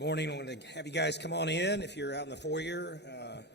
Morning. I want to have you guys come on in. If you're out in the foyer,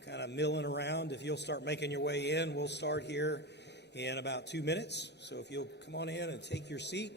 kind of milling around, if you'll start making your way in, we'll start here in about 2 minutes. So if you'll come on in and take your seat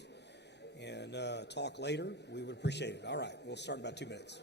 and talk later, we would appreciate it. All right, we'll start in about 2 minutes.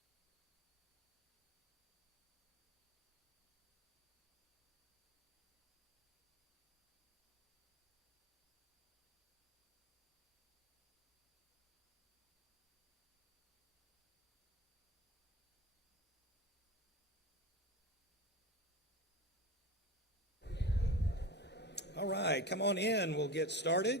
All right, come on in. We'll get started.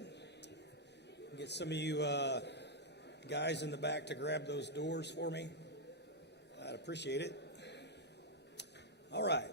Get some of you guys in the back to grab those doors for me. I'd appreciate it. All right.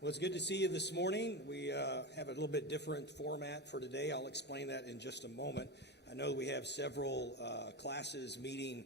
Well, it's good to see you this morning. We have a little bit different format for today. I'll explain that in just a moment. I know we have several classes meeting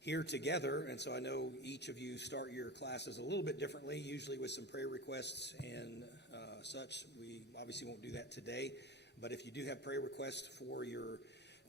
here together, and so I know each of you start your classes a little bit differently, usually with some prayer requests and such. We obviously won't do that today, but if you do have prayer requests for your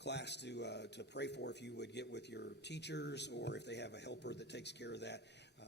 class to pray for, if you would get with your teachers, or if they have a helper that takes care of that,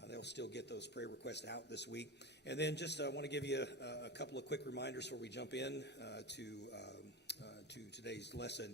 they'll still get those prayer requests out this week. And then just want to give you a couple of quick reminders before we jump in to today's lesson.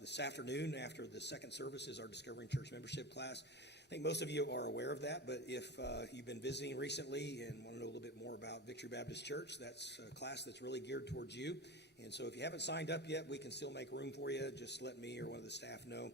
This afternoon, after the second service, is our Discovering Church Membership class. I think most of you are aware of that, but if you've been visiting recently and want to know a little bit more about Victory Baptist Church, that's a class that's really geared towards you. And so if you haven't signed up yet, we can still make room for you. Just let me or one of the staff know.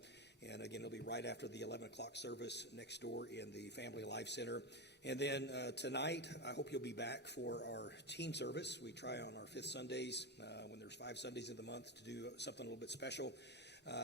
And again, it'll be right after the 11 o'clock service next door in the Family Life Center. And then tonight, I hope you'll be back for our teen service. We try on our fifth Sundays, when there's 5 Sundays in the month, to do something a little bit special.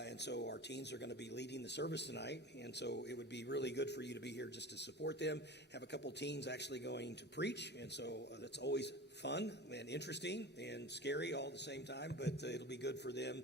And so our teens are going to be leading the service tonight. And so it would be really good for you to be here just to support them. Have a couple teens actually going to preach. And so that's always fun and interesting and scary all at the same time. But it'll be good for them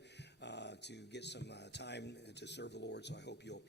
to get some time to serve the Lord. So I hope you'll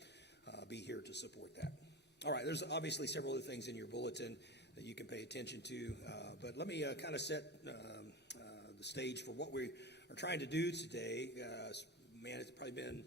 be here to support that. All right, there's obviously several other things in your bulletin that you can pay attention to. But let me kind of set the stage for what we are trying to do today. Man, it's probably been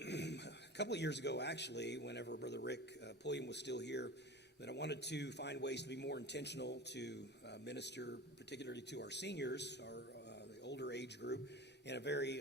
a couple of years ago, actually, whenever Brother Rick Pulliam was still here, that I wanted to find ways to be more intentional to minister, particularly to our seniors, the older age group, in a very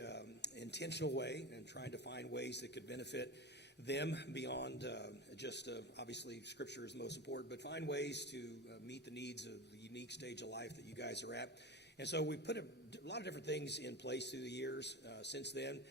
intentional way, and trying to find ways that could benefit them beyond just obviously Scripture is most important, but find ways to meet the needs of the unique stage of life that you guys are at. And so we put a lot of different things in place through the years since then.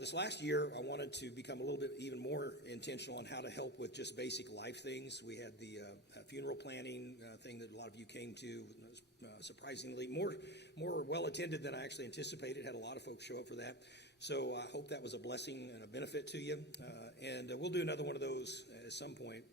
This last year, I wanted to become a little bit even more intentional on how to help with just basic life things. We had the funeral planning thing that a lot of you came to. Surprisingly, more well attended than I actually anticipated. Had a lot of folks show up for that. So I hope that was a blessing and a benefit to you. And we'll do another one of those at some point.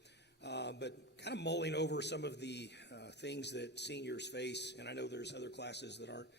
But kind of mulling over some of the things that seniors face, and I know there's other classes that aren't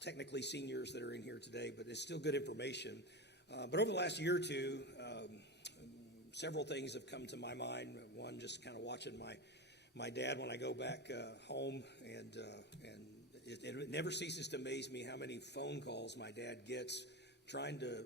technically seniors that are in here today, but it's still good information. But over the last year or two, several things have come to my mind. One, just kind of watching my dad when I go back home, and it never ceases to amaze me how many phone calls my dad gets trying to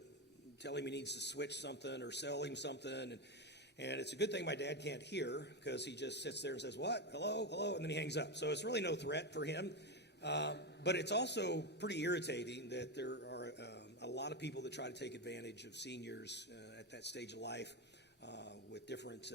tell him he needs to switch something or sell him something. And it's a good thing my dad can't hear, because he just sits there and says, what? Hello, hello, and then he hangs up. So it's really no threat for him. But it's also pretty irritating that there are a lot of people that try to take advantage of seniors at that stage of life with different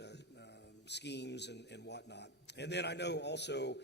schemes and whatnot. And then I know also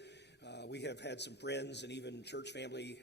we have had some friends and even church family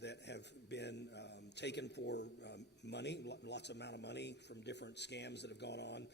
that have been taken for money, lots of amount of money from different scams that have gone on.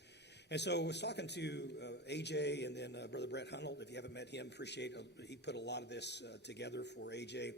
And so I was talking to AJ and then Brother Brett Hunold. If you haven't met him, appreciate he put a lot of this together for AJ.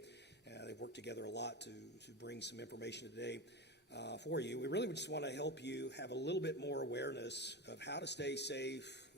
They've worked together a lot to bring some information today for you. We really just want to help you have a little bit more awareness of how to stay safe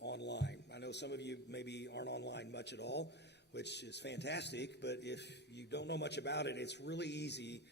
online. I know some of you maybe aren't online much at all, which is fantastic, but if you don't know much about it, it's really easy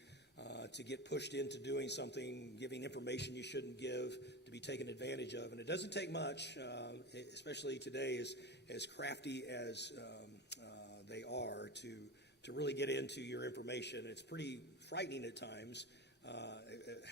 to get pushed into doing something, giving information you shouldn't give, to be taken advantage of. And it doesn't take much, especially today, as crafty as they are, to really get into your information. It's pretty frightening at times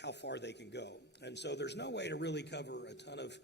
how far they can go. And so there's no way to really cover a ton of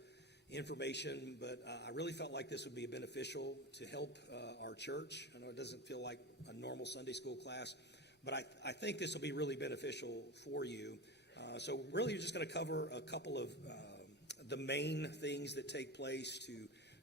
information, but I really felt like this would be beneficial to help our church. I know it doesn't feel like a normal Sunday school class, but I think this will be really beneficial for you. So really, you're just going to cover a couple of the main things that take place to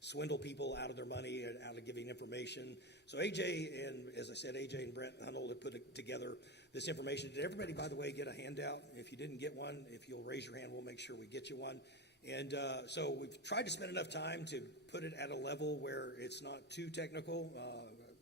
swindle people out of their money and out of giving information. So AJ and, as I said, AJ and Brent Hunold have put together this information. Did everybody, by the way, get a handout? If you didn't get one, if you'll raise your hand, we'll make sure we get you one. And so we've tried to spend enough time to put it at a level where it's not too technical.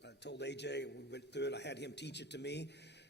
I told AJ, we went through it, I had him teach it to me,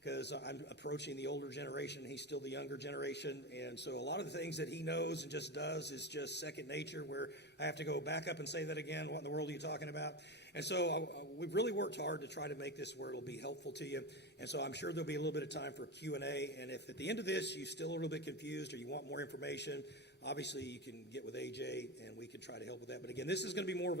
because I'm approaching the older generation. He's still the younger generation. And so a lot of the things that he knows and just does is just second nature, where I have to go back up and say that again. What in the world are you talking about? And so we've really worked hard to try to make this where it'll be helpful to you. And so I'm sure there'll be a little bit of time for Q&A. And if at the end of this you're still a little bit confused or you want more information, obviously you can get with AJ and we can try to help with that. But again, this is going to be more of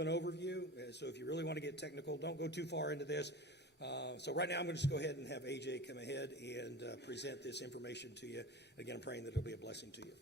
an overview. So if you really want to get technical, don't go too far into this. So right now I'm going to just go ahead and have AJ come ahead and present this information to you. Again, I'm praying that it'll be a blessing to you.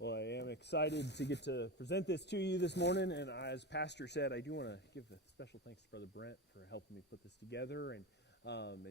Well, I am excited to get to present this to you this morning, and as Pastor said, I do want to give a special thanks to Brother Brent for helping me put this together and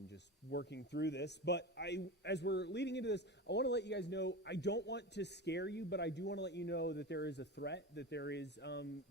just working through this. But as we're leading into this, I want to let you guys know, I don't want to scare you, but I do want to let you know that there is a threat, that there is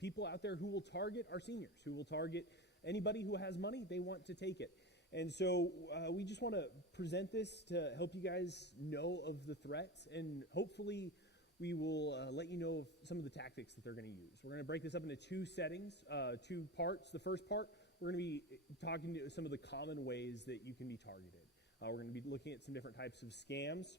people out there who will target our seniors, who will target anybody who has money. They want to take it. And so we just want to present this to help you guys know of the threats, and hopefully we will let you know of some of the tactics that they're going to use. We're going to break this up into two settings, two parts. The first part, we're going to be talking to some of the common ways that you can be targeted. We're going to be looking at some different types of scams.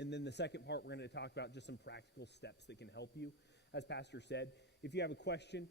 And then the second part, we're going to talk about just some practical steps that can help you. As Pastor said, if you have a question,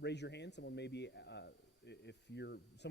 raise your hand. Someone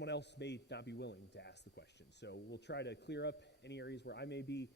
else may not be willing to ask the question. So we'll try to clear up any areas where I may be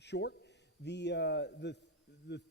short. The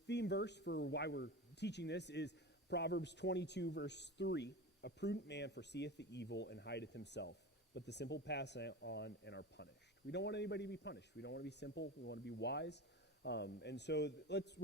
theme verse for why we're teaching this is Proverbs 22, verse 3. A prudent man foreseeth the evil and hideth himself, but the simple pass on and are punished. We don't want anybody to be punished. We don't want to be simple. We want to be wise. And so let's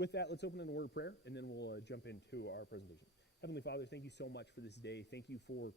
open in a word of prayer, and then we'll jump into our presentation. Heavenly Father, thank you so much for this day. Thank you for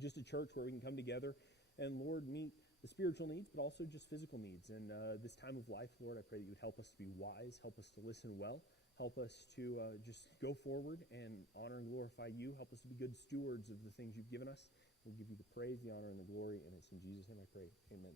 just a church where we can come together and, Lord, meet the spiritual needs, but also just physical needs. And this time of life, Lord, I pray that you would help us to be wise, help us to listen well, help us to just go forward and honor and glorify you. Help us to be good stewards of the things you've given us. We'll give you the praise, the honor, and the glory, and it's in Jesus' name I pray. Amen.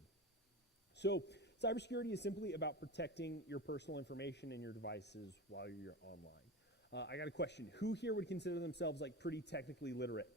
So cybersecurity is simply about protecting your personal information and your devices while you're online. I got a question. Who here would consider themselves like pretty technically literate?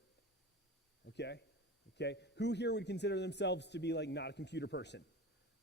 Okay. Who here would consider themselves to be like not a computer person?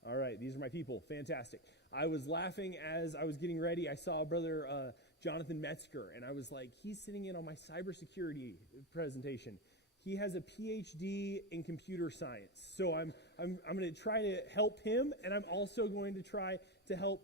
All right, these are my people. Fantastic. I was laughing as I was getting ready. I saw Brother Jonathan Metzger, and I was like, he's sitting in on my cybersecurity presentation. He has a PhD in computer science. So I'm going to try to help him, and I'm also going to try to help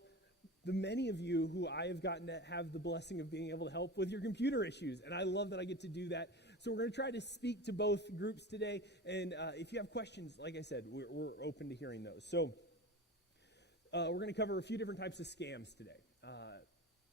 the many of you who I have gotten to have the blessing of being able to help with your computer issues. And I love that I get to do that. So we're going to try to speak to both groups today. And if you have questions, like I said, we're open to hearing those. So we're going to cover a few different types of scams today.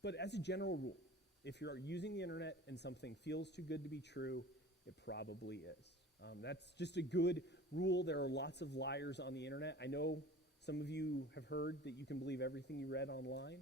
But as a general rule, if you're using the internet and something feels too good to be true, it probably is. That's just a good rule. There are lots of liars on the internet. I know some of you have heard that you can believe everything you read online.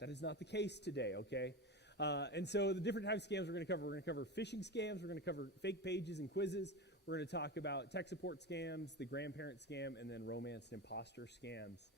That is not the case today, okay? And so the different types of scams we're going to cover phishing scams, we're going to cover fake pages and quizzes, we're going to talk about tech support scams, the grandparent scam, and then romance and imposter scams.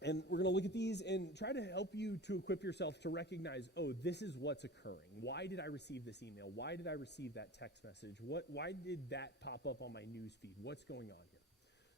And we're going to look at these and try to help you to equip yourself to recognize, oh, this is what's occurring. Why did I receive this email? Why did I receive that text message? Why did that pop up on my news feed? What's going on here?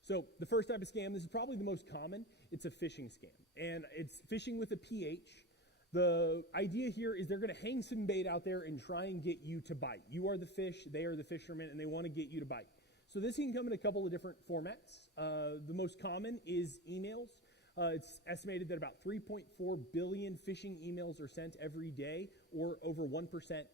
So the first type of scam, this is probably the most common. It's a phishing scam. And it's phishing with a PH. The idea here is they're going to hang some bait out there and try and get you to bite. You are the fish, they are the fishermen, and they want to get you to bite. So this can come in a couple of different formats. The most common is emails. It's estimated that about 3.4 billion phishing emails are sent every day, or over 1%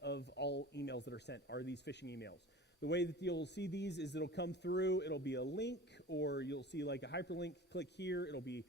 of all emails that are sent are these phishing emails. The way that you'll see these is it'll come through, it'll be a link, or you'll see like a hyperlink, click here, it'll be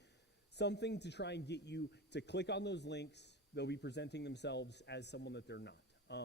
something to try and get you to click on those links. They'll be presenting themselves as someone that they're not.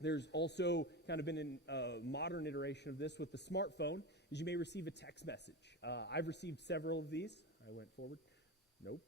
There's also kind of been a modern iteration of this with the smartphone, is you may receive a text message. I've received several of these. I went forward. Nope.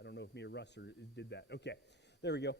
I don't know if me or Russ did that. Okay, there we go.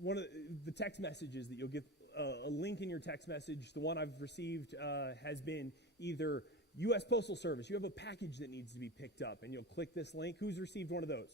One of the text messages that you'll get a link in your text message, the one I've received has been either U.S. Postal Service. You have a package that needs to be picked up, and you'll click this link. Who's received one of those?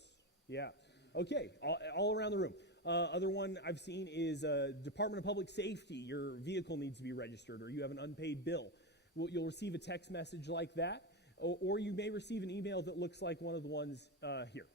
Yeah. Okay, all around the room. Other one I've seen is Department of Public Safety. Your vehicle needs to be registered, or you have an unpaid bill. You'll receive a text message like that, or you may receive an email that looks like one of the ones here.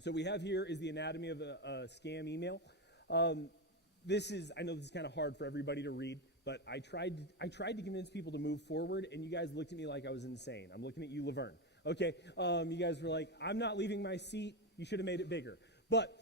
So we have here is the anatomy of a scam email. I know this is kind of hard for everybody to read, but I tried to convince people to move forward, and you guys looked at me like I was insane. I'm looking at you, Laverne. Okay, you guys were like, I'm not leaving my seat. You should have made it bigger. But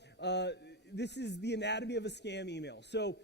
this is the anatomy of a scam email. So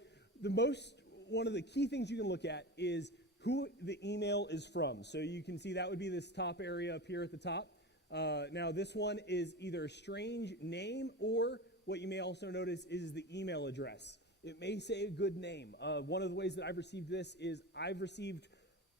one of the key things you can look at is who the email is from. So you can see that would be this top area up here at the top. Now this one is either a strange name, or what you may also notice is the email address. It may say a good name. One of the ways that I've received this is I've received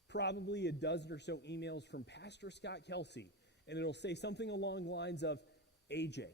probably a dozen or so emails from Pastor Scott Kelsey, and it'll say something along the lines of, AJ,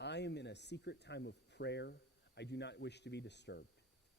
I am in a secret time of prayer. I do not wish to be disturbed,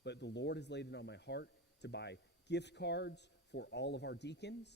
but the Lord has laid it on my heart to buy gift cards for all of our deacons.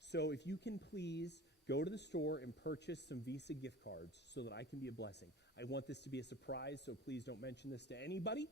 So if you can please go to the store and purchase some Visa gift cards so that I can be a blessing. I want this to be a surprise, so please don't mention this to anybody.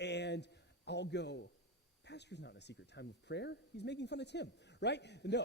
And I'll go, Pastor's not in a secret time of prayer. He's making fun of Tim, right? No.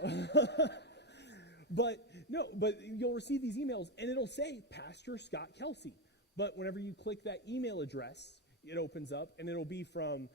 But you'll receive these emails, and it'll say Pastor Scott Kelsey. But whenever you click that email address, it opens up, and it'll be from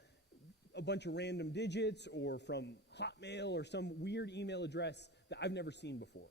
a bunch of random digits or from Hotmail or some weird email address that I've never seen before.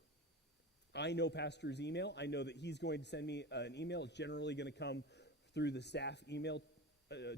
I know Pastor's email. I know that he's going to send me an email. It's generally going to come through the staff email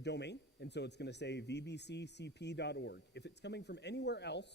domain, and so it's going to say vbccp.org. If it's coming from anywhere else,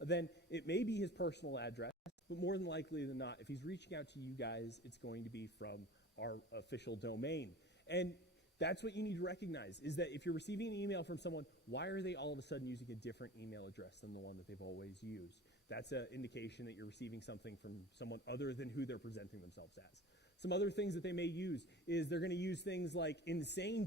then it may be his personal address, but more than likely than not, if he's reaching out to you guys, it's going to be from our official domain. And that's what you need to recognize, is that if you're receiving an email from someone, why are they all of a sudden using a different email address than the one that they've always used? That's an indication that you're receiving something from someone other than who they're presenting themselves as. Some other things that they may use is they're going to use things like insane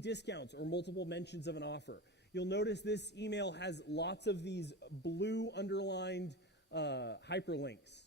discounts or multiple mentions of an offer. You'll notice this email has lots of these blue underlined hyperlinks.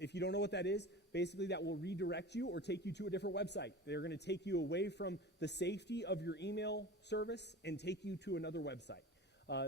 If you don't know what that is, basically that will redirect you or take you to a different website. They're going to take you away from the safety of your email service and take you to another website.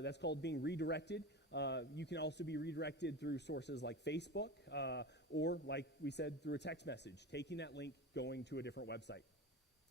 That's called being redirected. You can also be redirected through sources like Facebook or, like we said, through a text message, taking that link, going to a different website.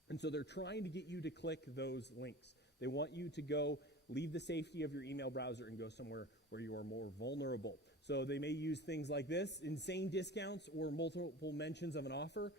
And so they're trying to get you to click those links. They want you to go leave the safety of your email browser and go somewhere where you are more vulnerable. So they may use things like this, insane discounts or multiple mentions of an offer.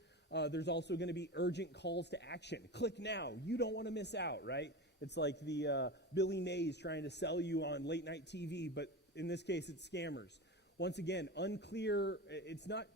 There's also going to be urgent calls to action. Click now. You don't want to miss out, right? It's like the Billy Mays trying to sell you on late night TV, but in this case, it's scammers. Once again, unclear.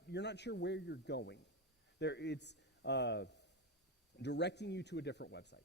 You're not sure where you're going. It's directing you to a different website.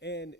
And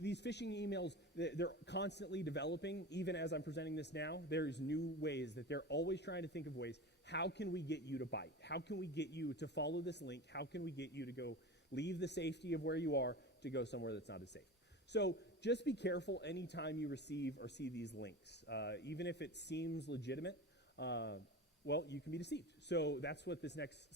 these phishing emails, they're constantly developing. Even as I'm presenting this now, there's new ways that they're always trying to think of ways. How can we get you to bite? How can we get you to follow this link? How can we get you to go leave the safety of where you are to go somewhere that's not as safe? So just be careful anytime you receive or see these links. Even if it seems legitimate, well, you can be deceived. So that's what this next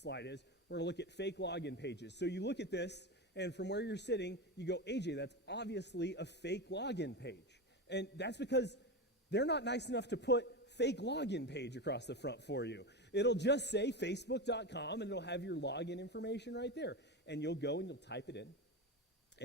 slide is. We're going to look at fake login pages. So you look at this, and from where you're sitting, you go, AJ, that's obviously a fake login page. And that's because they're not nice enough to put fake login page across the front for you. It'll just say facebook.com, and it'll have your login information right there. And you'll go and you'll type it in,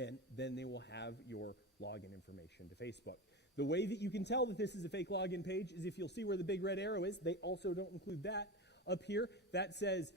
and then they will have your login information to Facebook. The way that you can tell that this is a fake login page is if you'll see where the big red arrow is. They also don't include that up here. That says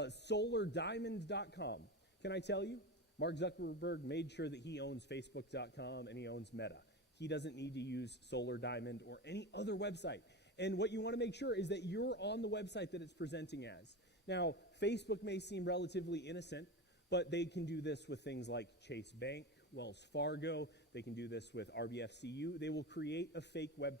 solardiamond.com. Can I tell you? Mark Zuckerberg made sure that he owns facebook.com and he owns Meta. He doesn't need to use Solar Diamond or any other website. And what you want to make sure is that you're on the website that it's presenting as. Now, Facebook may seem relatively innocent, but they can do this with things like Chase Bank, Wells Fargo. They can do this with RBFCU. They will create a fake web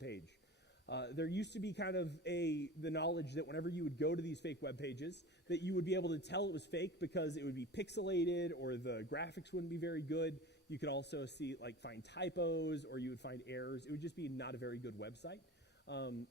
page. There used to be kind of the knowledge that whenever you would go to these fake web pages, that you would be able to tell it was fake because it would be pixelated or the graphics wouldn't be very good. You could also find typos, or you would find errors. It would just be not a very good website.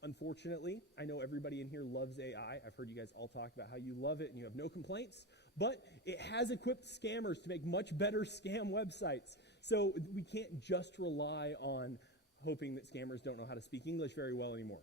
Unfortunately, I know everybody in here loves AI. I've heard you guys all talk about how you love it and you have no complaints, but it has equipped scammers to make much better scam websites. So we can't just rely on hoping that scammers don't know how to speak English very well anymore.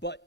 But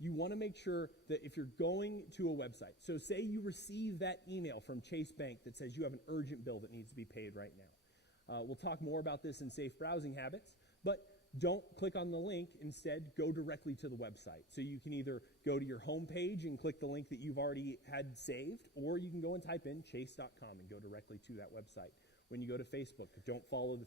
you want to make sure that if you're going to a website, so say you receive that email from Chase Bank that says you have an urgent bill that needs to be paid right now. We'll talk more about this in safe browsing habits, but don't click on the link. Instead, go directly to the website. So you can either go to your home page and click the link that you've already had saved, or you can go and type in chase.com and go directly to that website. When you go to Facebook, don't follow the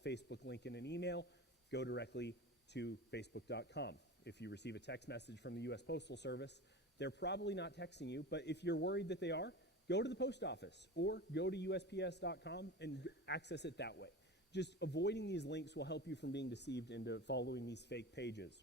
Facebook link in an email. Go directly to facebook.com. If you receive a text message from the U.S. Postal Service, they're probably not texting you, but if you're worried that they are, go to the post office or go to USPS.com and access it that way. Just avoiding these links will help you from being deceived into following these fake pages.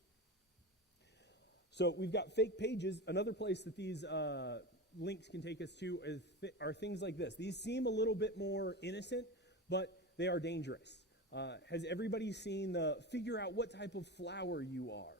So we've got fake pages. Another place that these links can take us to are things like this. These seem a little bit more innocent, but they are dangerous. Has everybody seen the figure out what type of flower you are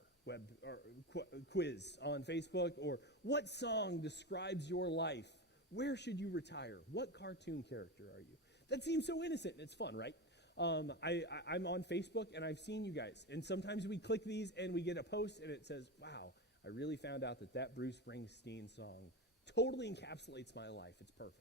quiz on Facebook? Or what song describes your life? Where should you retire? What cartoon character are you? That seems so innocent and it's fun, right? I'm on Facebook and I've seen you guys. And sometimes we click these and we get a post and it says, wow, I really found out that Bruce Springsteen song totally encapsulates my life. It's perfect.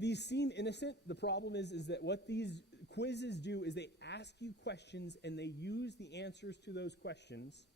These seem innocent. The problem is that what these quizzes do is they ask you questions and they use the answers to those questions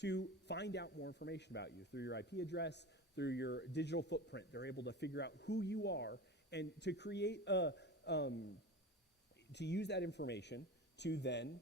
to find out more information about you through your IP address, through your digital footprint. They're able to figure out who you are and to create to use that information to then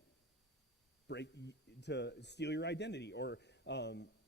to steal your identity or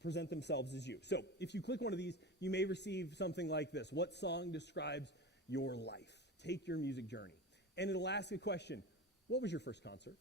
present themselves as you. So if you click one of these, you may receive something like this. What song describes your life? Take your music journey. And it'll ask a question. What was your first concert?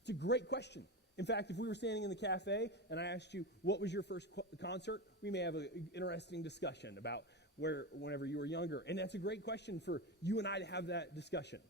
It's a great question. In fact, if we were standing in the cafe and I asked you, what was your first concert? We may have an interesting discussion about whenever you were younger. And that's a great question for you and I to have that discussion.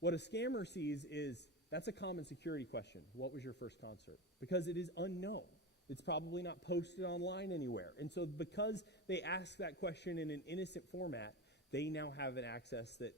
What a scammer sees is that's a common security question. What was your first concert? Because it is unknown. It's probably not posted online anywhere. And so because they ask that question in an innocent format, they now have an access that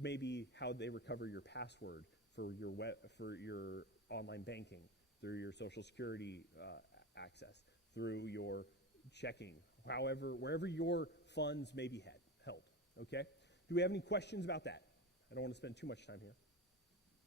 maybe how they recover your password for your online banking, through your Social Security access, through your checking, wherever your funds may be held. Okay? Do we have any questions about that? I don't want to spend too much time here.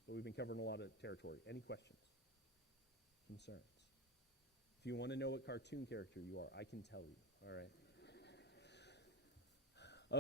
but we've been covering a lot of territory. Any questions? Concerns? If you want to know what cartoon character you are, I can tell you. All right.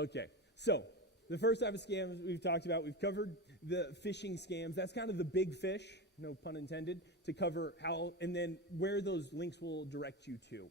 Okay, so the first type of scams we've talked about, we've covered the phishing scams. That's kind of the big fish, no pun intended, to cover how and then where those links will direct you to.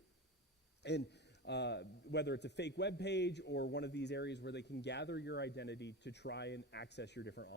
And whether it's a fake web page or one of these areas where they can gather your identity to try and access your different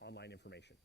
online information.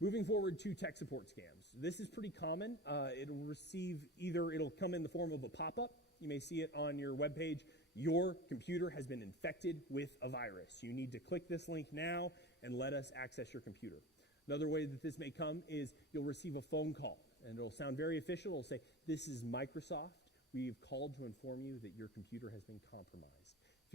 Moving forward to tech support scams. This is pretty common. It'll come in the form of a pop-up. You may see it on your web page. Your computer has been infected with a virus. You need to click this link now and let us access your computer. Another way that this may come is you'll receive a phone call, and it'll sound very official. It'll say, "This is Microsoft. We've called to inform you that your computer has been compromised. If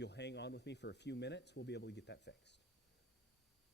you'll hang on with me for a few minutes, we'll be able to get that fixed."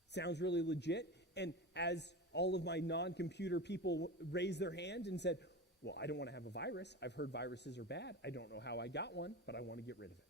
Sounds really legit. And as all of my non-computer people raised their hand and said, "Well, I don't want to have a virus. I've heard viruses are bad. I don't know how I got one, but I want to get rid of it."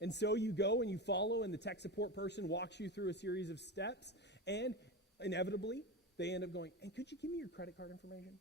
And so you go and you follow, and the tech support person walks you through a series of steps, and inevitably, they end up going, "And could you give me your credit card information?"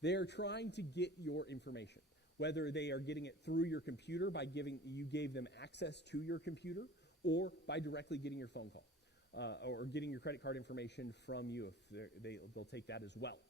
They are trying to get your information, whether they are getting it through your computer by you gave them access to your computer, or by directly getting your phone call, or getting your credit card information from you. If they'll take that as well.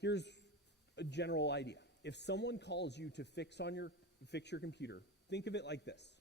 Here's a general idea. If someone calls you to fix your computer, think of it like this.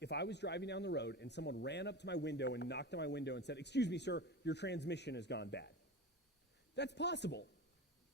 If I was driving down the road and someone ran up to my window and knocked on my window and said, "Excuse me, sir, your transmission has gone bad." That's possible.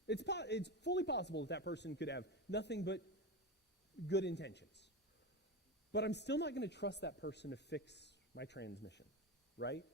It's fully possible that person could have nothing but good intentions. But I'm still not going to trust that person to fix my transmission, right?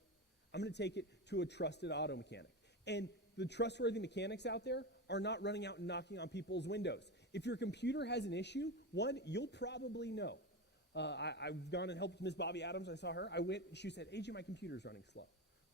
I'm going to take it to a trusted auto mechanic. And the trustworthy mechanics out there are not running out and knocking on people's windows. If your computer has an issue, one, you'll probably know. I've gone and helped Miss Bobby Adams. I saw her. I went, she said, "AJ, my computer's running slow."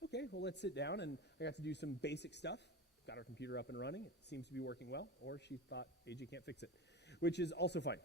Okay, well, let's sit down, and I got to do some basic stuff. Got our computer up and running. It seems to be working well. Or she thought AJ can't fix it, which is also fine.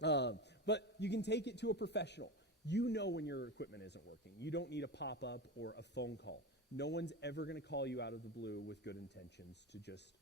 But you can take it to a professional. You know when your equipment isn't working. You don't need a pop-up or a phone call. No one's ever going to call you out of the blue with good intentions to just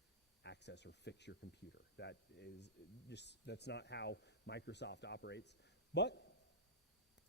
access or fix your computer. That's not how Microsoft operates. But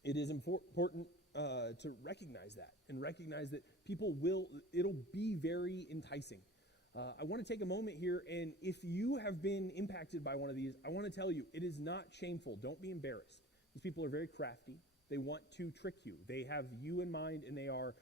it is important to recognize that, and recognize that it'll be very enticing. I want to take a moment here, and if you have been impacted by one of these, I want to tell you, it is not shameful. Don't be embarrassed. These people are very crafty. They want to trick you. They have you in mind, and they are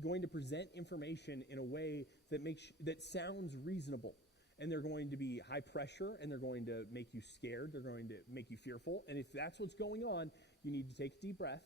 going to present information in a way that sounds reasonable. And they're going to be high pressure, and they're going to make you scared. They're going to make you fearful. And if that's what's going on, you need to take a deep breath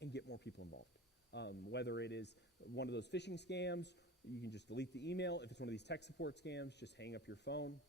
and get more people involved. Whether it is one of those phishing scams, you can just delete the email. If it's one of these tech support scams, just hang up your phone.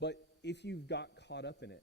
But if you've got caught up in it,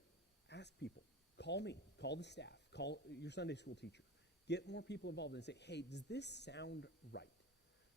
ask people. Call me. Call the staff. Call your Sunday school teacher. Get more people involved and say, "Hey, does this sound right?"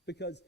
Because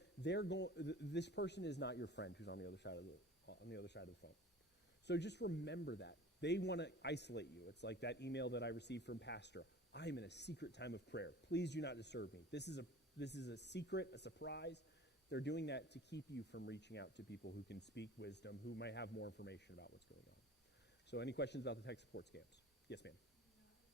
this person is not your friend who's on the other side of the phone. So just remember that. They want to isolate you. It's like that email that I received from Pastor. "I'm in a secret time of prayer. Please do not disturb me. This is a secret, a surprise." They're doing that to keep you from reaching out to people who can speak wisdom, who might have more information about what's going on. So any questions about the tech support scams? Yes, ma'am.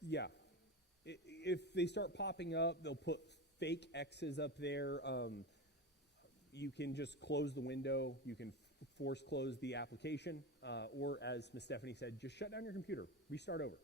Yeah. If they start popping up, they'll put fake X's up there. You can just close the window. You can force close the application. Or as Ms. Stephanie said, just shut down your computer. Restart over.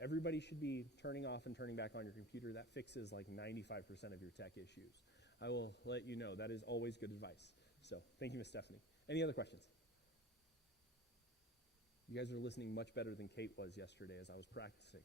Everybody should be turning off and turning back on your computer. That fixes like 95% of your tech issues. I will let you know. That is always good advice. So thank you, Ms. Stephanie. Any other questions? You guys are listening much better than Kate was yesterday as I was practicing.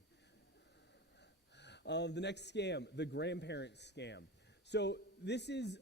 The next scam, the grandparent scam. So this is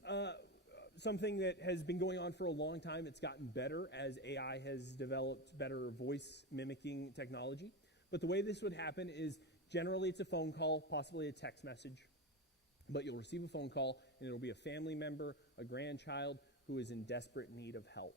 something that has been going on for a long time. It's gotten better as AI has developed better voice mimicking technology. But the way this would happen is generally it's a phone call, possibly a text message. but you'll receive a phone call, and it'll be a family member, a grandchild who is in desperate need of help.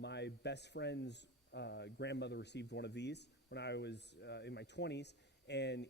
My best friend's grandmother received one of these when I was in my 20s, and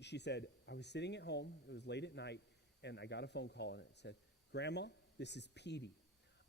she said, I was sitting at home, it was late at night, and I got a phone call, and it said, Grandma, this is Petey.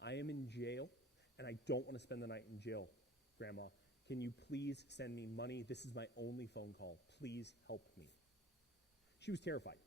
I am in jail, and I don't want to spend the night in jail, Grandma. Can you please send me money? This is my only phone call. Please help me. She was terrified.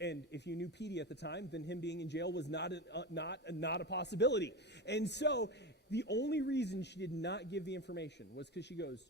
And if you knew Petey at the time, then him being in jail was not a possibility. And so the only reason she did not give the information was because she goes,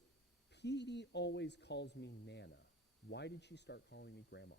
Petey always calls me Nana. Why did she start calling me Grandma?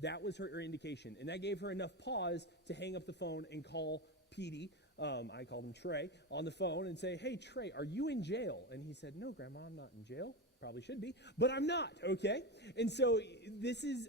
That was her indication. And that gave her enough pause to hang up the phone and call Petey, I called him Trey, on the phone and say, hey, Trey, are you in jail? And he said, no, Grandma, I'm not in jail. Probably should be, but I'm not, okay? And so this is,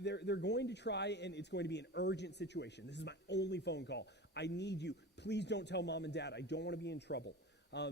they're going to try, and it's going to be an urgent situation. This is my only phone call. I need you. Please don't tell Mom and Dad. I don't want to be in trouble.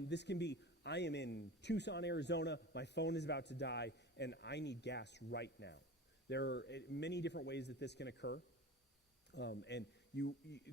This can be, I am in Tucson, Arizona. My phone is about to die, and I need gas right now. There are many different ways that this can occur, and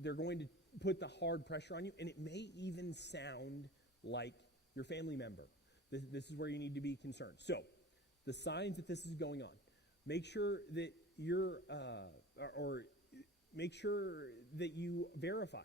they're going to put the hard pressure on you, and it may even sound like your family member. This is where you need to be concerned. So, the signs that this is going on. Make sure that make sure that you verify.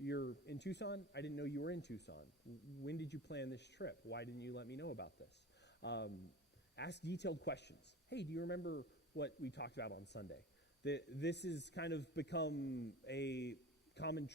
You're in Tucson? I didn't know you were in Tucson. When did you plan this trip? Why didn't you let me know about this? Ask detailed questions. Hey, do you remember what we talked about on Sunday? This has kind of become a common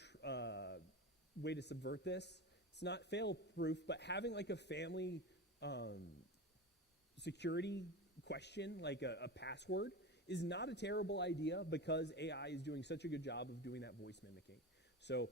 way to subvert this. It's not fail-proof, but having like a family security question, like a password, is not a terrible idea because AI is doing such a good job of doing that voice mimicking. So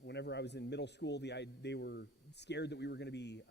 whenever I was in middle school, they were scared that we were going to be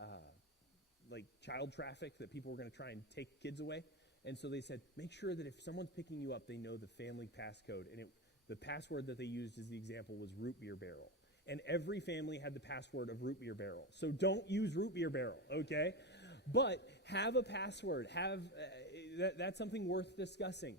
like child trafficked, that people were going to try and take kids away. And so they said, make sure that if someone's picking you up, they know the family passcode. And the password that they used as the example was root beer barrel. And every family had the password of root beer barrel. So don't use root beer barrel, okay? But have a password. That's something worth discussing.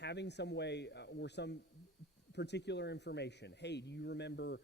Having some way or some particular information. Hey, do you remember,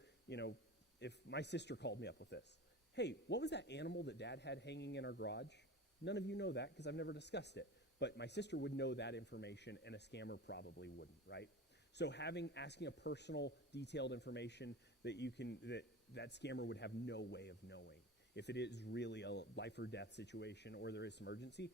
if my sister called me up with this. Hey, what was that animal that Dad had hanging in our garage? None of you know that because I've never discussed it. But my sister would know that information, and a scammer probably wouldn't, right? So asking a personal, detailed information that scammer would have no way of knowing if it is really a life or death situation or there is some urgency.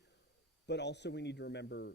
But also we need to remember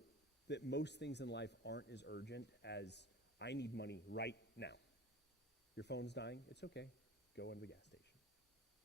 that most things in life aren't as urgent as I need money right now. Your phone's dying, it's okay. Go into the gas station.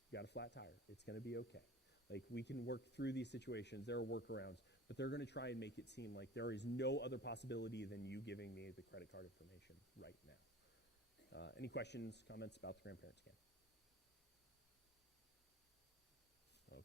You got a flat tire, it's going to be okay. Like, we can work through these situations. There are workarounds, but they're going to try and make it seem like there is no other possibility than you giving me the credit card information right now. Any questions, comments about the grandparent scam?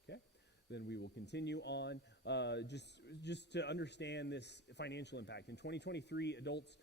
Okay, then we will continue on. Just to understand this financial impact. In 2023, adults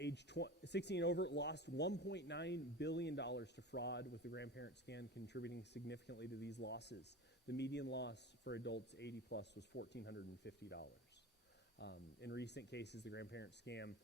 age 16 and over lost $1.9 billion to fraud, with the grandparent scam contributing significantly to these losses. The median loss for adults 80 plus was $1,450. In recent cases, the grandparent scam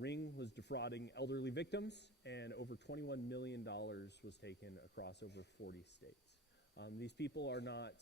ring was defrauding elderly victims, and over $21 million was taken across over 40 states. These people are not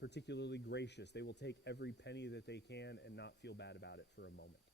particularly gracious. They will take every penny that they can and not feel bad about it for a moment.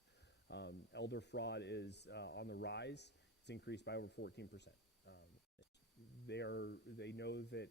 Elder fraud is on the rise. It's increased by over 14%. They know that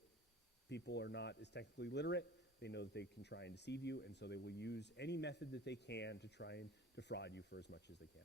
people are not as technically literate. They know that they can try and deceive you, and so they will use any method that they can to try and defraud you for as much as they can.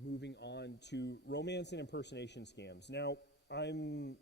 Moving on to romance and impersonation scams. Now, I'm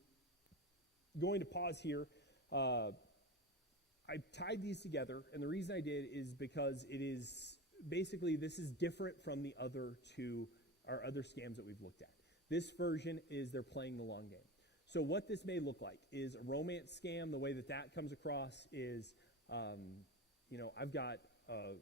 going to pause here. I tied these together, and the reason I did is because it is basically, this is different from the other scams that we've looked at. This version is they're playing the long game. So what this may look like is a romance scam. The way that comes across is, I've got a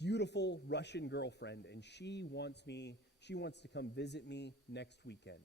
beautiful Russian girlfriend, and she wants to come visit me next weekend.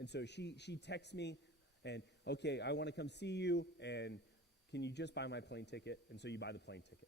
And so she texts me, and, okay, I want to come see you, and can you just buy my plane ticket? And so you buy the plane ticket.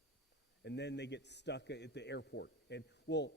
And then they get stuck at the airport. And, well,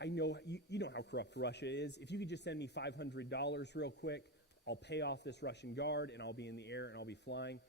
I know, you know how corrupt Russia is. If you could just send me $500 real quick, I'll pay off this Russian guard, and I'll be in the air, and I'll be flying.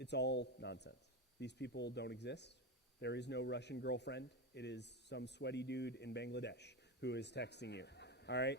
It's all nonsense. These people don't exist. There is no Russian girlfriend. It is some sweaty dude in Bangladesh who is texting you, all right?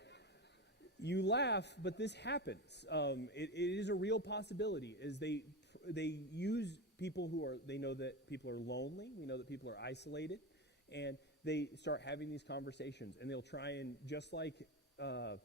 You laugh, but this happens. It is a real possibility. Is they use people who are, they know that people are lonely. We know that people are isolated, and they start having these conversations, and they'll try and, just like a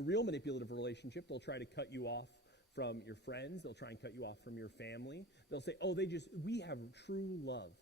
real manipulative relationship, they'll try to cut you off from your friends. They'll try and cut you off from your family. They'll say, oh, we have true love,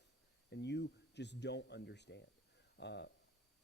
and you just don't understand.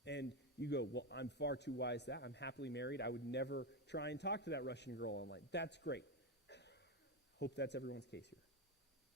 And you go, well, I'm far too wise to that. I'm happily married. I would never try and talk to that Russian girl online. That's great. Hope that's everyone's case here.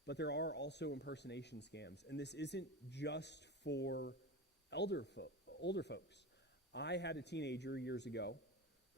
But there are also impersonation scams, and this isn't just for older folks. I had a teenager years ago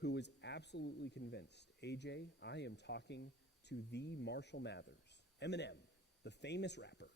who was absolutely convinced, AJ, I am talking to the Marshall Mathers, Eminem, the famous rapper.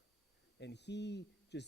And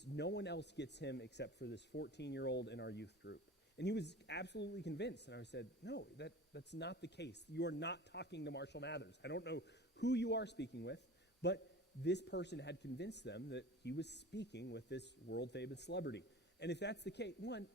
no one else gets him except for this 14-year-old in our youth group. And he was absolutely convinced. And I said, no, that's not the case. You are not talking to Marshall Mathers. I don't know who you are speaking with, but this person had convinced them that he was speaking with this world-famous celebrity. And if that's the case, one,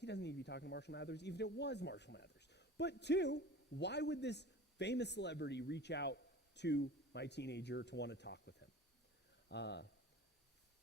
he doesn't need to be talking to Marshall Mathers, even if it was Marshall Mathers. But two, why would this famous celebrity reach out to my teenager to want to talk with him?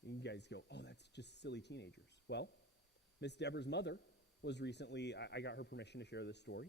And you guys go, oh, that's just silly teenagers. Well, Miss Deborah's mother was recently, I got her permission to share this story.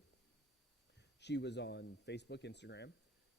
She was on Facebook, Instagram,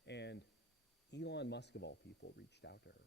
and Elon Musk, of all people, reached out to her.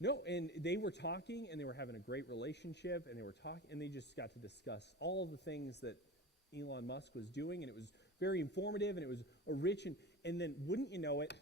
No, and they were talking, and they were having a great relationship, and they just got to discuss all of the things that Elon Musk was doing, and it was very informative, and it was a rich, and then wouldn't you know it,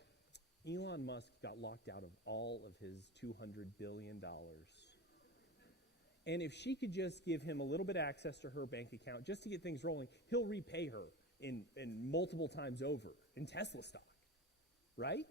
Elon Musk got locked out of all of his $200 billion. And if she could just give him a little bit of access to her bank account just to get things rolling, he'll repay her in multiple times over in Tesla stock, right?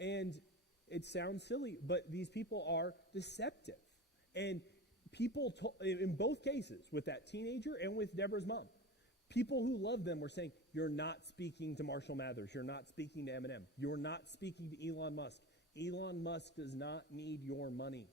And it sounds silly, but these people are deceptive. And people, in both cases, with that teenager and with Deborah's mom, people who love them were saying, you're not speaking to Marshall Mathers. You're not speaking to Eminem. You're not speaking to Elon Musk. Elon Musk does not need your money.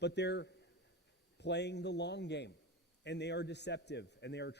But they're playing the long game, and they are deceptive, and they are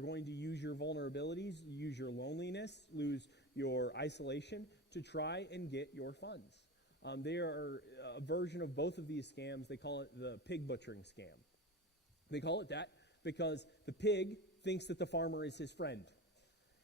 going to use your vulnerabilities, use your loneliness, lose your isolation to try and get your funds. They are a version of both of these scams. They call it the pig butchering scam. They call it that because the pig thinks that the farmer is his friend.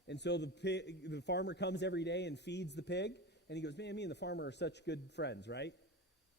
And so the farmer comes every day and feeds the pig, and he goes, man, me and the farmer are such good friends, right?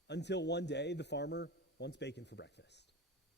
Until one day the farmer wants bacon for breakfast,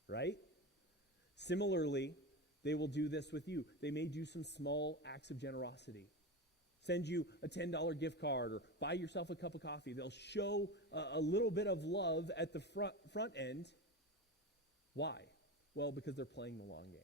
right? Similarly, they will do this with you. They may do some small acts of generosity. Send you a $10 gift card or buy yourself a cup of coffee. They'll show a little bit of love at the front end. Why? Well, because they're playing the long game.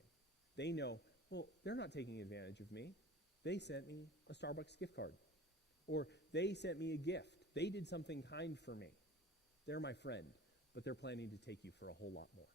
They know, well, they're not taking advantage of me. They sent me a Starbucks gift card. Or they sent me a gift. They did something kind for me. They're my friend, but they're planning to take you for a whole lot more.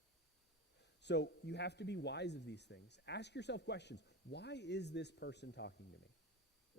So you have to be wise of these things. Ask yourself questions. Why is this person talking to me?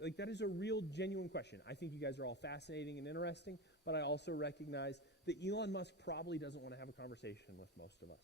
Like, that is a real, genuine question. I think you guys are all fascinating and interesting, but I also recognize that Elon Musk probably doesn't want to have a conversation with most of us,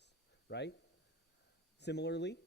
right? Similarly,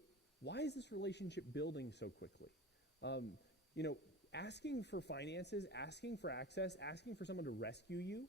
why is this relationship building so quickly? Asking for finances, asking for access, asking for someone to rescue you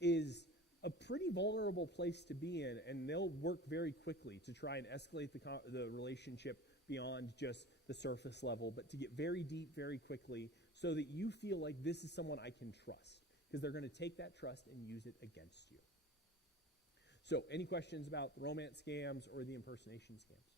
is a pretty vulnerable place to be in, and they'll work very quickly to try and escalate the relationship beyond just the surface level, but to get very deep very quickly so that you feel like this is someone I can trust, because they're going to take that trust and use it against you. So, any questions about the romance scams or the impersonation scams?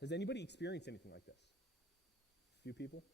Has anybody experienced anything like this? A few people?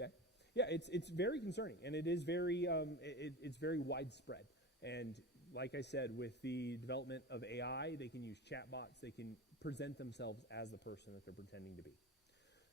Okay. Yeah, it's very concerning, and it is very it's very widespread. And like I said, with the development of AI, they can use chatbots. They can present themselves as the person that they're pretending to be.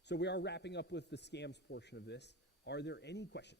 So we are wrapping up with the scams portion of this. Are there any questions?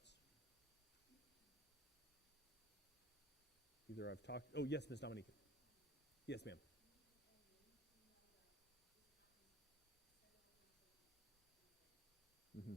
Either I've talked, oh yes, Ms. Dominica. Yes, ma'am. Mm-hmm.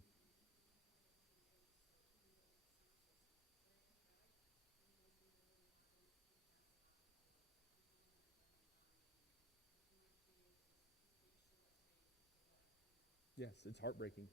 Yes, it's heartbreaking.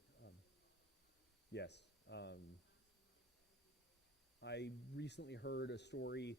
Yes. Um, I recently heard a story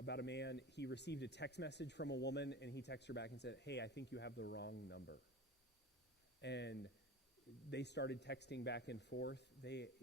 about a man. He received a text message from a woman, and he texted her back and said, "Hey, I think you have the wrong number." And they started texting back and forth.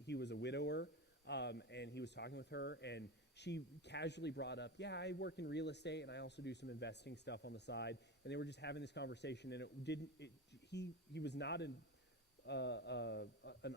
He was a widower, and he was talking with her, and she casually brought up, "Yeah, I work in real estate, and I also do some investing stuff on the side." And they were just having this conversation, and he was not an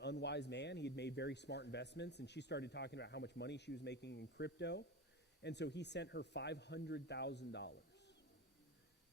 unwise man. He had made very smart investments, and she started talking about how much money she was making in crypto. And so he sent her $500,000.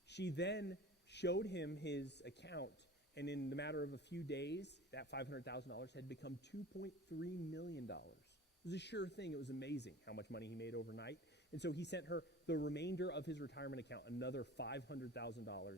She then showed him his account, and in the matter of a few days, that $500,000 had become $2.3 million. It was a sure thing. It was amazing how much money he made overnight. And so he sent her the remainder of his retirement account, another $500,000.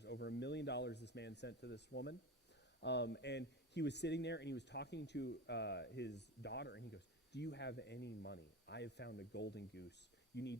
Over $1 million this man sent to this woman. And he was sitting there, and he was talking to his daughter, and he goes, "Do you have any money? I have found a golden goose. You need,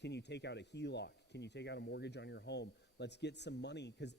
can you take out a HELOC? Can you take out a mortgage on your home? Let's get some money, because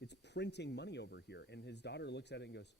it's printing money over here." And his daughter looks at it and goes,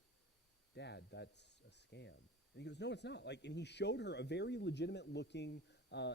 "Dad, that's a scam." And he goes, "No, it's not." And he showed her a very legitimate looking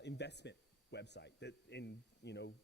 investment website that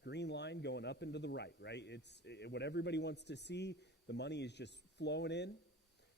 green line going up and to the right, right? It's what everybody wants to see. The money is just flowing in.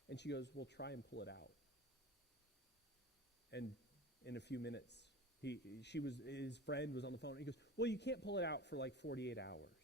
And she goes, "Well, try and pull it out." And in a few minutes, his friend was on the phone, and he goes, "Well, you can't pull it out for like 48 hours.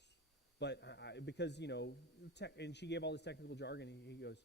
But because, and she gave all this technical jargon, and he goes,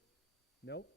"Nope."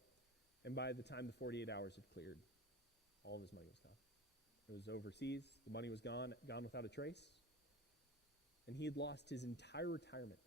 And by the time the 48 hours had cleared, all of his money was gone. It was overseas. The money was gone without a trace. And he had lost his entire retirement.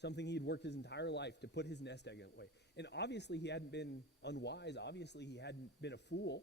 Something he had worked his entire life to put his nest egg away. And obviously he hadn't been unwise. Obviously he hadn't been a fool.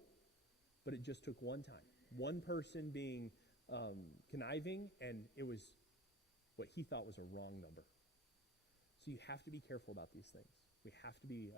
But it just took one time. One person being conniving, and it was what he thought was a wrong number. So you have to be careful about these things. We have to be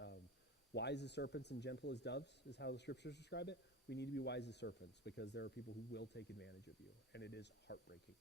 wise as serpents and gentle as doves, is how the scriptures describe it. We need to be wise as serpents, because there are people who will take advantage of you, and it is heartbreaking.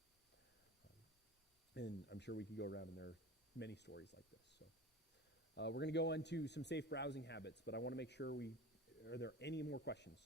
And I'm sure we could go around, and there are many stories like this. So we're going to go on to some safe browsing habits, but I want to make sure are there any more questions?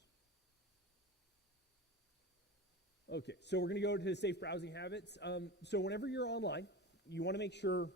Okay, so we're going to go to safe browsing habits. So whenever you're online, you want to make sure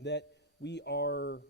that we are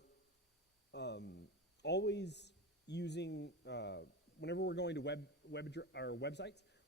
always using, whenever we're going to websites, we want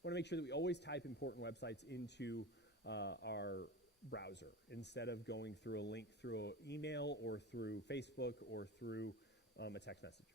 to make sure that we always type important websites into our browser instead of going through a link through an email or through Facebook or through a text message.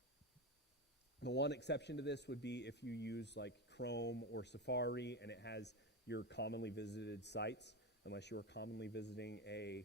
The one exception to this would be if you use like Chrome or Safari and it has your commonly visited sites, unless you're commonly visiting a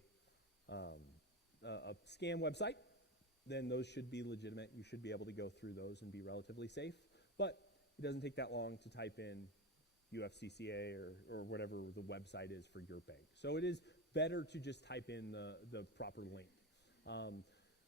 scam website, then those should be legitimate. You should be able to go through those and be relatively safe. But it doesn't take that long to type in UFCCA or whatever the website is for your bank. So it is better to just type in the proper link.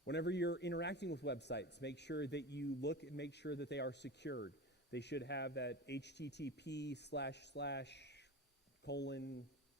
Whenever you're interacting with websites, make sure that you look and make sure that they are secured. They should have that HTTP /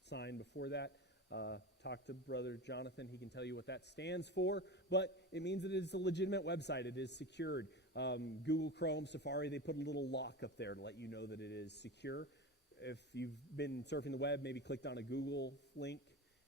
sign before that. Talk to Brother Jonathan. He can tell you what that stands for, but it means that it is a legitimate website. It is secured. Google Chrome, Safari, they put a little lock up there to let you know that it is secure. If you've been surfing the web, maybe clicked on a Google link,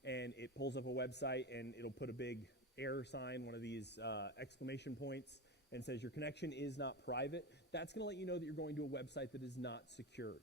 and it pulls up a website, and it'll put a big error sign, one of these exclamation points, and says your connection is not private. That's going to let you know that you're going to a website that is not secured.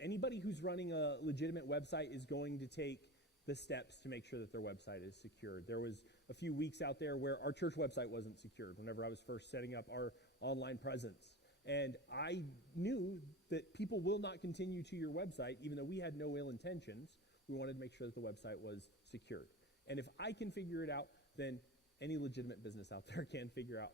Anybody who's running a legitimate website is going to take the steps to make sure that their website is secured. There was a few weeks out there where our church website wasn't secured whenever I was first setting up our online presence. And I knew that people will not continue to your website, even though we had no ill intentions. We wanted to make sure that the website was secured. And if I can figure it out, then any legitimate business out there can figure out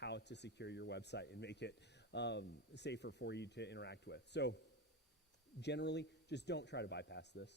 how to secure your website and make it safer for you to interact with. So generally, just don't try to bypass this.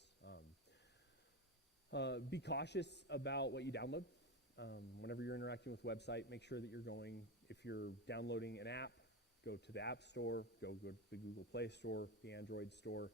Be cautious about what you download. Whenever you're interacting with a website, make sure that you're going, if you're downloading an app, go to the App Store, go to the Google Play Store, the Android Store.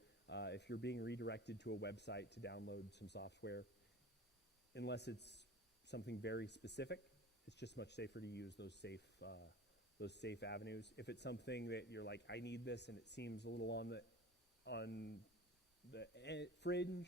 If you're being redirected to a website to download some software, unless it's something very specific, it's just much safer to use those safe avenues. If it's something that you're like, I need this, and it seems a little on the fringe,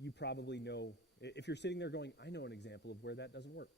you probably know. If you're sitting there going, I know an example of where that doesn't work,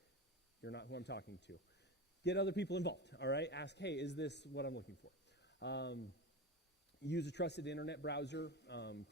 you're not who I'm talking to. Get other people involved, all right? Ask, hey, is this what I'm looking for? Use a trusted internet browser.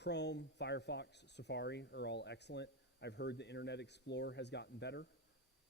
Chrome, Firefox, Safari are all excellent. I've heard the Internet Explorer has gotten better,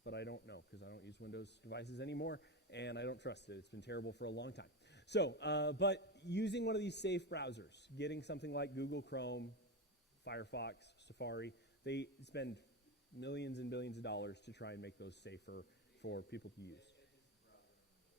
but I don't know because I don't use Windows devices anymore, and I don't trust it. It's been terrible for a long time. So, but using one of these safe browsers, getting something like Google Chrome, Firefox, Safari, they spend millions and billions of dollars to try and make those safer for people to use.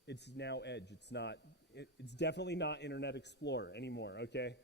It's now Edge. It's not. It's definitely not Internet Explorer anymore. Okay,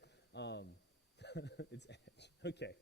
it's Edge. Okay.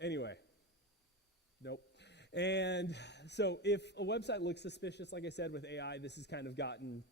Anyway, nope. And so, if a website looks suspicious, like I said, with AI, this has kind of gotten.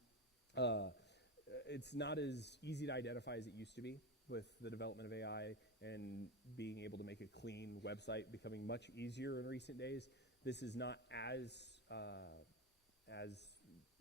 It's not as easy to identify as it used to be with the development of AI and being able to make a clean website becoming much easier in recent days. This is not as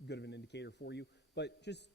good of an indicator for you, but just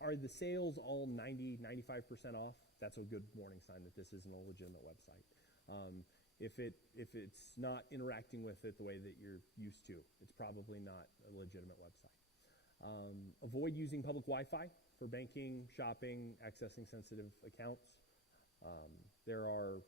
are the sales all 90, 95% off? That's a good warning sign that this isn't a legitimate website. If it's not interacting with it the way that you're used to, it's probably not a legitimate website. Avoid using public Wi-Fi for banking, shopping, accessing sensitive accounts. There are,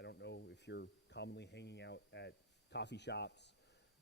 I don't know if you're commonly hanging out at coffee shops,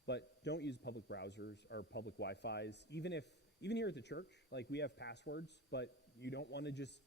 but don't use public browsers or public Wi-Fis. Even here at the church, like we have passwords, but you don't want to just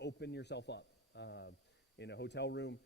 open yourself up. In a hotel room,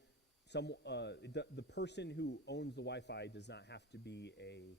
the person who owns the Wi-Fi does not have to be a,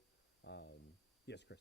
yes, Chris?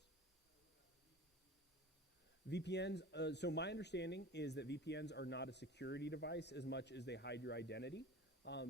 VPNs, so my understanding is that VPNs are not a security device as much as they hide your identity.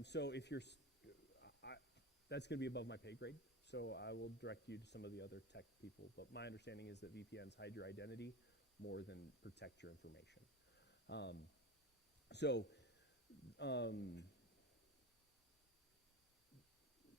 So if you're, that's going to be above my pay grade, so I will direct you to some of the other tech people. But my understanding is that VPNs hide your identity more than protect your information.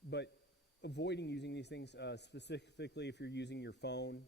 But avoiding using these things, specifically if you're using your phone,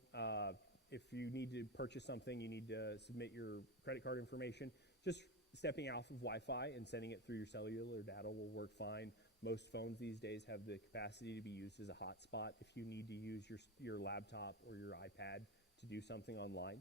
if you need to purchase something, you need to submit your credit card information. Just stepping off of Wi-Fi and sending it through your cellular data will work fine. Most phones these days have the capacity to be used as a hotspot if you need to use your laptop or your iPad to do something online.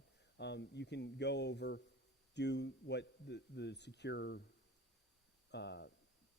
You can go over, do what the secure,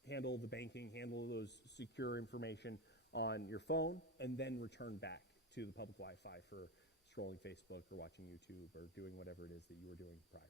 handle the banking, handle those secure information on your phone, and then return back to the public Wi-Fi for scrolling Facebook or watching YouTube or doing whatever it is that you were doing prior.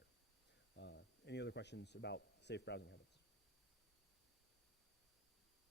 Any other questions about safe browsing habits?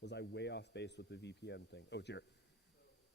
Was I way off base with the VPN thing? Oh, Jarrett. So let's say you're at a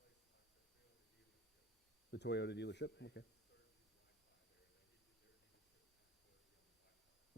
place like the Toyota dealership. The Toyota dealership? Okay.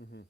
Mm-hmm.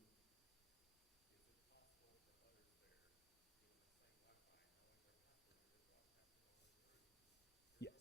Yes.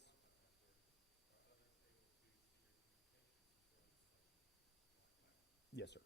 Yes, sir.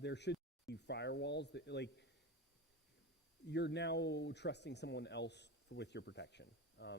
There should be firewalls that, like, you're now trusting someone else with your protection.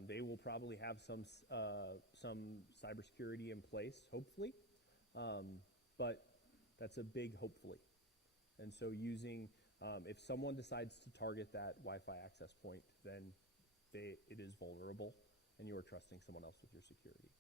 They will probably have some cybersecurity in place, hopefully, but that's a big hopefully. And so using, if someone decides to target that Wi-Fi access point, then it is vulnerable, and you are trusting someone else with your security.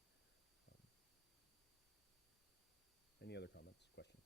Any other comments, questions?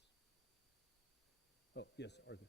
Oh, yes, Arthur.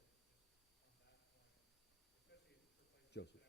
Joseph.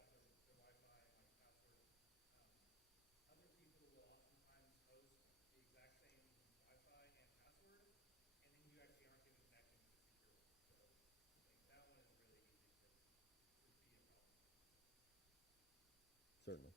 Certainly.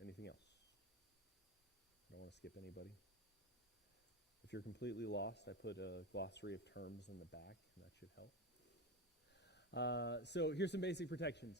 Anything else? I don't want to skip anybody. If you're completely lost, I put a glossary of terms in the back, and that should help. So here's some basic protections.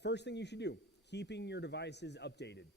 First thing you should do, keeping your devices updated.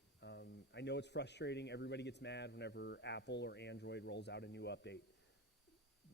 I know it's frustrating. Everybody gets mad whenever Apple or Android rolls out a new update.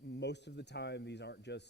Most of the time, these aren't just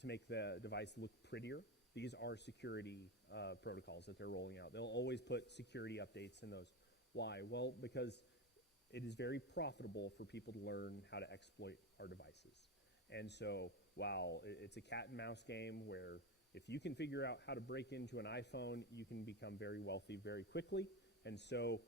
to make the device look prettier. These are security protocols that they're rolling out. They'll always put security updates in those. Why? Well, because it is very profitable for people to learn how to exploit our devices. And so while it's a cat and mouse game where if you can figure out how to break into an iPhone, you can become very wealthy very quickly. And so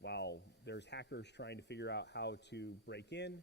while there's hackers trying to figure out how to break in,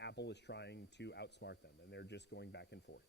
Apple is trying to outsmart them, and they're just going back and forth.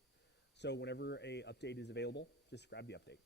So whenever a update is available, just grab the update.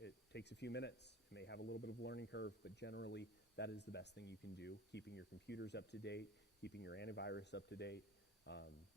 It takes a few minutes. It may have a little bit of a learning curve, but generally that is the best thing you can do, keeping your computers up to date, keeping your antivirus up to date.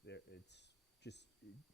It's just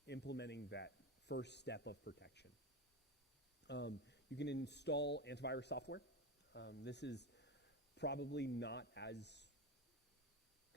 implementing that first step of protection. You can install antivirus software. This is probably not as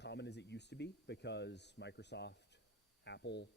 common as it used to be because Microsoft, Apple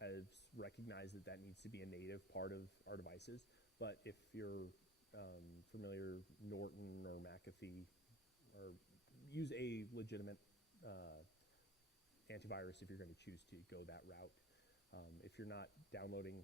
has recognized that needs to be a native part of our devices. But if you're familiar, Norton or McAfee, or use a legitimate antivirus if you're going to choose to go that route. If you're not downloading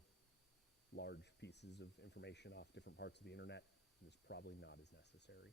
large pieces of information off different parts of the internet, it's probably not as necessary.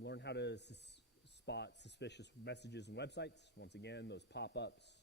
Learn how to spot suspicious messages and websites. Once again, those pop-ups,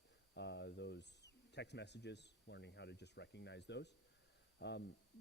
those text messages, learning how to just recognize those.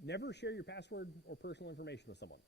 Never share your password or personal information with someone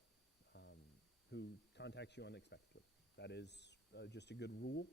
who contacts you unexpectedly. That is just a good rule.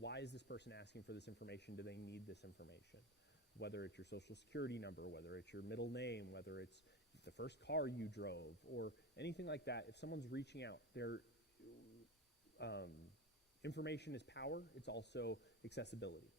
Why is this person asking for this information? Do they need this information? Whether it's your social security number, whether it's your middle name, whether it's the first car you drove, or anything like that. If someone's reaching out, their information is power. It's also accessibility.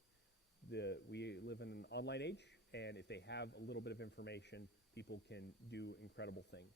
We live in an online age, and if they have a little bit of information, people can do incredible things.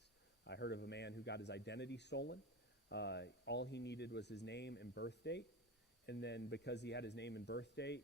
I heard of a man who got his identity stolen. All he needed was his name and birth date, and then because he had his name and birth date,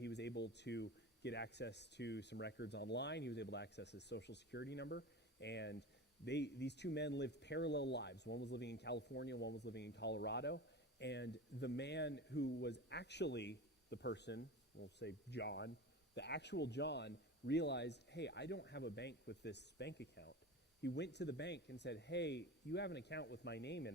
he was able to get access to some records online. He was able to access his social security number, and these two men lived parallel lives. One was living in California, one was living in Colorado, and the man who was actually the person, we'll say John, the actual John realized, hey, I don't have a bank with this bank account. He went to the bank and said, hey, you have an account with my name in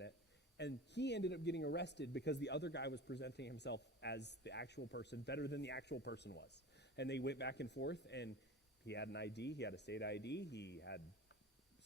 it. And he ended up getting arrested because the other guy was presenting himself as the actual person better than the actual person was. And they went back and forth, and he had an ID, he had a state ID, he had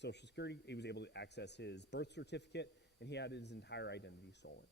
Social Security, he was able to access his birth certificate, and he had his entire identity stolen.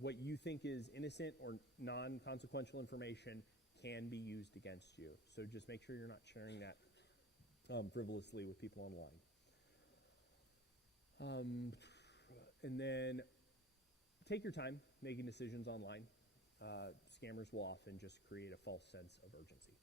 What you think is innocent or non-consequential information can be used against you. So just make sure you're not sharing that frivolously with people online. And then take your time making decisions online. Scammers will often just create a false sense of urgency.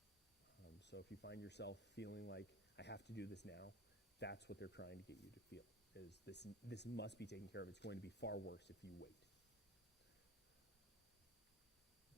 So if you find yourself feeling like, I have to do this now, that's what they're trying to get you to feel, is this must be taken care of. It's going to be far worse if you wait.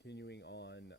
Continuing on,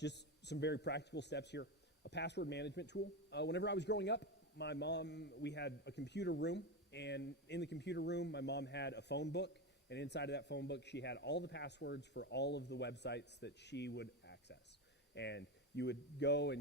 just some very practical steps here. A password management tool. Whenever I was growing up, my mom, we had a computer room, and in the computer room, my mom had a phone book, and inside of that phone book, she had all the passwords for all of the websites that she would access. And you would go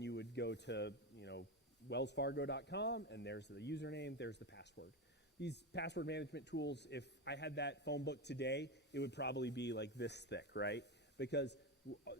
to, wellsfargo.com, and there's the username, there's the password. These password management tools, if I had that phone book today, it would probably be like this thick, right? Because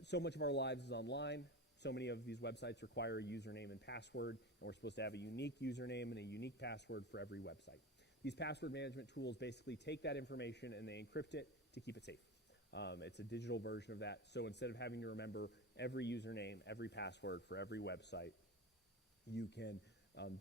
so much of our lives is online. So many of these websites require a username and password, and we're supposed to have a unique username and a unique password for every website. These password management tools basically take that information and they encrypt it to keep it safe. It's a digital version of that. So instead of having to remember every username, every password for every website, you can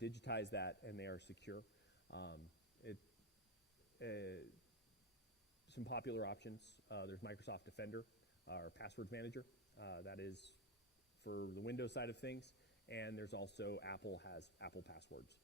digitize that and they are secure. Some popular options. There's Microsoft Defender or Passwords Manager. That is for the Windows side of things, and there's also Apple has Apple passwords.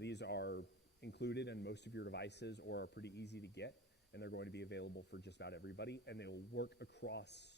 These are included in most of your devices or are pretty easy to get, and they're going to be available for just about everybody, and they will work across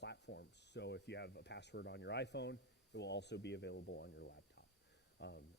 platforms. So if you have a password on your iPhone, it will also be available on your laptop.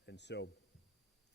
And so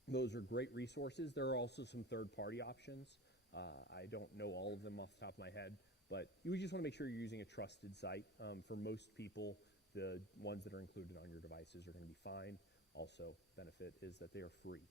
those are great resources. There are also some third-party options. I don't know all of them off the top of my head, but you just want to make sure you're using a trusted site. For most people, the ones that are included on your devices are going to be fine. Also, benefit is that they are free.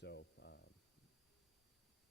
So,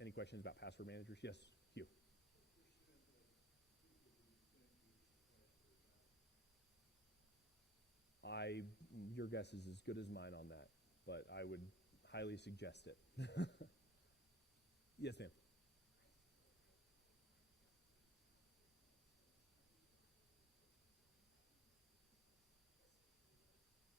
any questions about password managers? Yes, Hugh. Your guess is as good as mine on that, but I would highly suggest it. Yes, ma'am.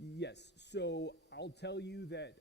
Yes, so I'll tell you that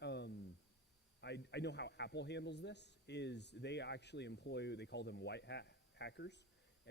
I know how Apple handles this, is they actually employ, they call them white hat hackers,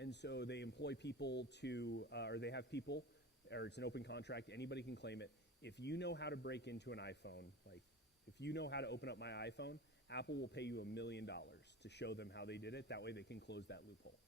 and so they employ people to, or they have people, or it's an open contract, anybody can claim it. If you know how to break into an iPhone, like if you know how to open up my iPhone, Apple will pay you $1 million to show them how they did it, that way they can close that loophole.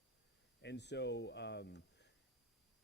And so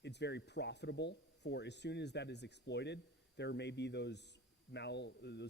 it's very profitable for as soon as that is exploited, there may be those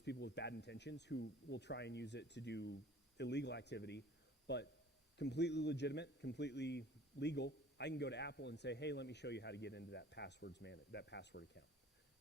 people with bad intentions who will try and use it to do illegal activity, but completely legitimate, completely legal. I can go to Apple and say, hey, let me show you how to get into that password account,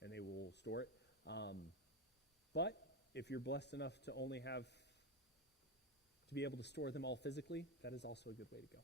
and they will store it. But if you're blessed enough to only have to be able to store them all physically, that is also a good way to go.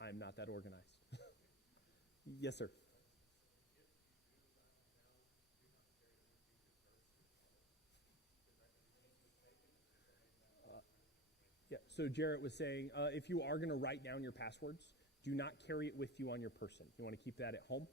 I'm not that organized. Yes, sir. Yeah, so Jarrett was saying, if you are going to write down your passwords, do not carry it with you on your person. You want to keep that at home,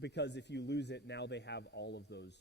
because if you lose it, now they have all of those,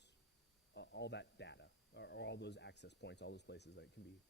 all that data, or all those access points, all those places that it can be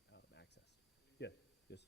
accessed. Yeah, just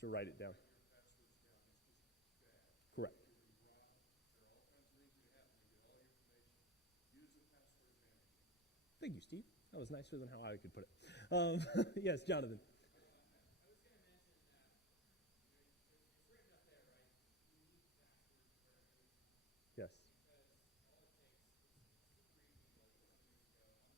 to write it down. Correct. Thank you, Steve. That was nicer than how I could put it. Yes, Jonathan. Yes.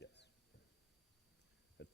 Yes. That's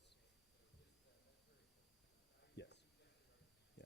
yes. Yeah.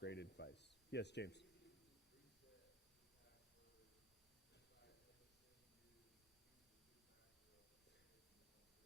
Great advice. Yes, James.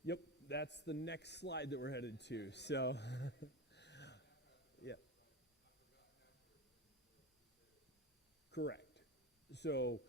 Yep, that's the next slide that we're headed to. So, yeah, correct. So,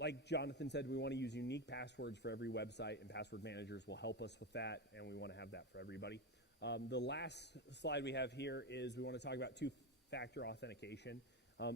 like Jonathan said, we want to use unique passwords for every website, and password managers will help us with that, and we want to have that for everybody. The last slide we have here is we want to talk about two-factor authentication,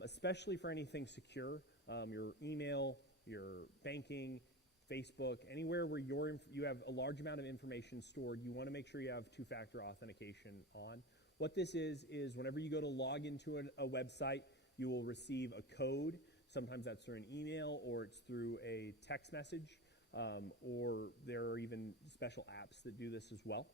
especially for anything secure, your email, your banking, Facebook, anywhere where you have a large amount of information stored, you want to make sure you have two-factor authentication on. What this is whenever you go to log into a website, you will receive a code. Sometimes that's through an email or it's through a text message. or there are even special apps that do this as well.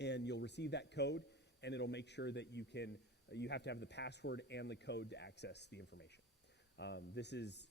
And you'll receive that code, and it'll make sure that you have to have the password and the code to access the information. This is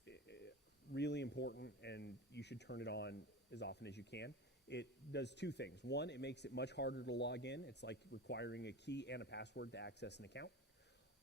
really important, and you should turn it on as often as you can. It does two things. One, it makes it much harder to log in. It's like requiring a key and a password to access an account.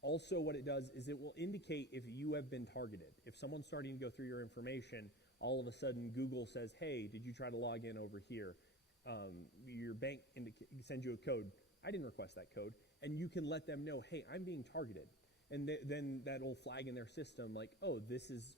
Also, what it does is it will indicate if you have been targeted. If someone's starting to go through your information, all of a sudden Google says, hey, did you try to log in over here? Your bank sends you a code. I didn't request that code. And you can let them know, hey, I'm being targeted. And then that'll flag in their system like, oh, this is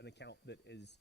an account that is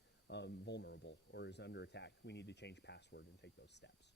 vulnerable or is under attack. We need to change password and take those steps.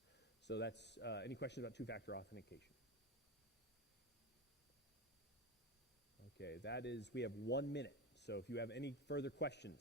So that's any questions about two-factor authentication? Okay, we have 1 minute. So if you have any further questions.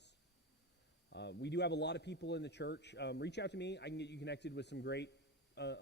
We do have a lot of people in the church. Reach out to me. I can get you connected with some great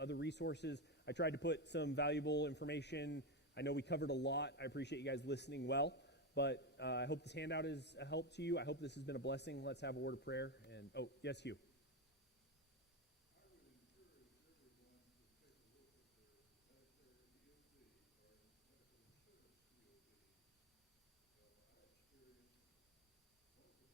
other resources. I tried to put some valuable information. I know we covered a lot. I appreciate you guys listening well, but I hope this handout is a help to you. I hope this has been a blessing. Let's have a word of prayer. And oh, yes, Hugh.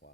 Wow.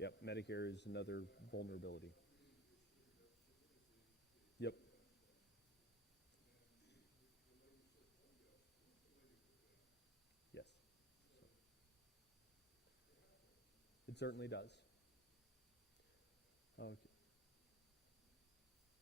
Yep, Medicare is another vulnerability. Yep. Yes. It certainly does. Okay.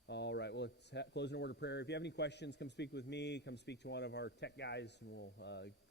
All right, well, let's close in a word of prayer. If you have any questions, come speak with me, come speak to one of our tech guys, and we'll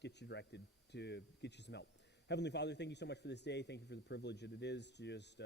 get you directed to get you some help. Heavenly Father, thank you so much for this day. Thank you for the privilege that it is to just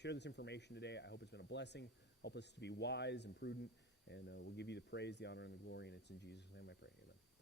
share this information today. I hope it's been a blessing. Help us to be wise and prudent, and we'll give you the praise, the honor, and the glory, and it's in Jesus' name I pray. Amen.